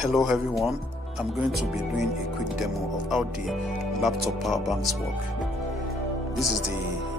Hello everyone, I'm going to be doing a quick demo of how the laptop power banks work. This is the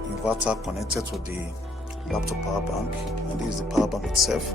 inverter connected to the laptop power bank, and this is the power bank itself.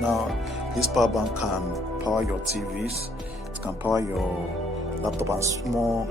Now this power bank can power your TVs, it can power your laptop and small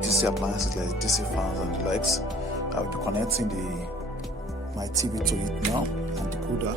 DC appliances like DC fans and the likes. I'll be connecting my TV to it now and decoder.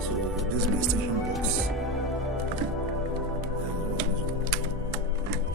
So this is my extension box.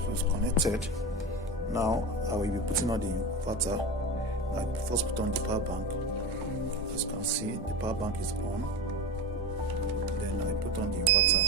So it's connected. Now I will be putting on the inverter. I first put on the power bank. As you can see, the power bank is on. Then I put on the inverter.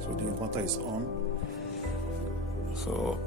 So the inverter is on. So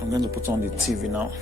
I'm going to put on the TV now.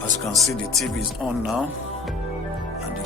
As you can see, the TV is on now, and the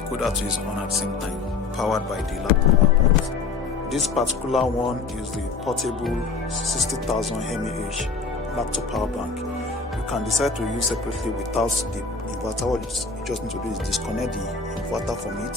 decoder too is on at the same time, powered by the laptop power bank. This particular one is the portable 60,000 mAh laptop power bank. You can decide to use separately without the inverter. What you just need to do is disconnect the inverter from it.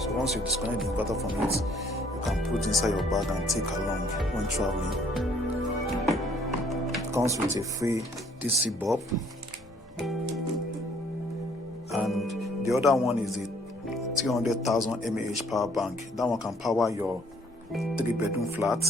So once you disconnect the inverter from it, you can put inside your bag and take along when traveling. Comes with a free DC bulb, and the other one is the 300,000 mAh power bank. That one can power your 3-bedroom flat.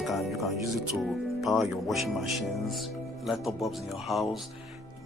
You can use it to power your washing machines, light up bulbs in your house,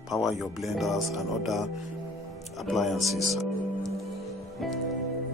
power your blenders and other appliances.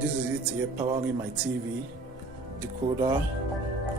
This is it here, powering my TV, decoder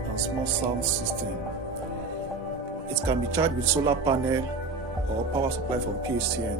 and small sound system. It can be charged with solar panel or power supply from PHCN.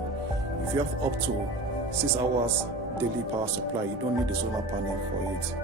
If you have up to 6 hours daily power supply, you don't need the solar panel for it.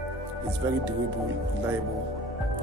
It's very durable, reliable,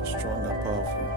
strong and powerful.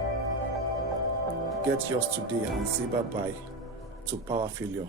Get yours today and say bye-bye to power failure.